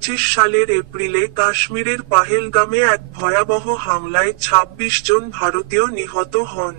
সালের এপ্রিলে কাশ্মীরের পাহেলগামে এক ভয়াবহ হামলায় ২৬ জন ভারতীয় নিহত হন।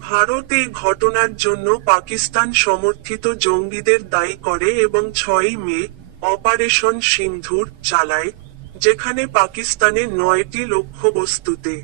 ভারত এই ঘটনার জন্য পাকিস্তান সমর্থিত জঙ্গিদের দায়ী করে এবং ৬ মে অপারেশন সিন্ধুর চালায়, যেখানে পাকিস্তানে ৯টি লক্ষ্যবস্তুতে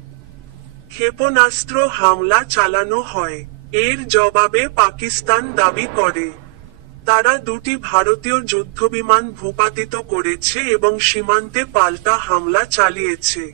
ক্ষেপণাস্ত্র হামলা চালানো হয়। এর জবাবে পাকিস্তান দাবি করে, তারা ২টি ভারতীয় যুদ্ধবিমান ভূপাতিত করেছে এবং সীমান্তে পাল্টা হামলা চালিয়েছে।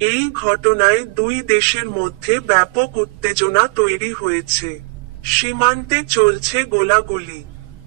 এই ঘটনায় দুই দেশের মধ্যে ব্যাপক উত্তেজনা তৈরি হয়েছে। সীমান্তে চলছে গোলাগুলি।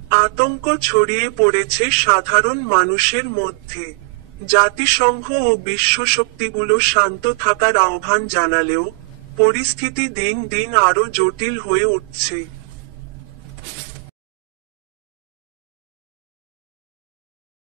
আতঙ্ক ছড়িয়ে পড়েছে সাধারণ মানুষের মধ্যে। জাতিসংঘ ও বিশ্বশক্তিগুলো শান্ত থাকার আহ্বান জানালেও পরিস্থিতি দিন দিন আরও জটিল হয়ে উঠছে।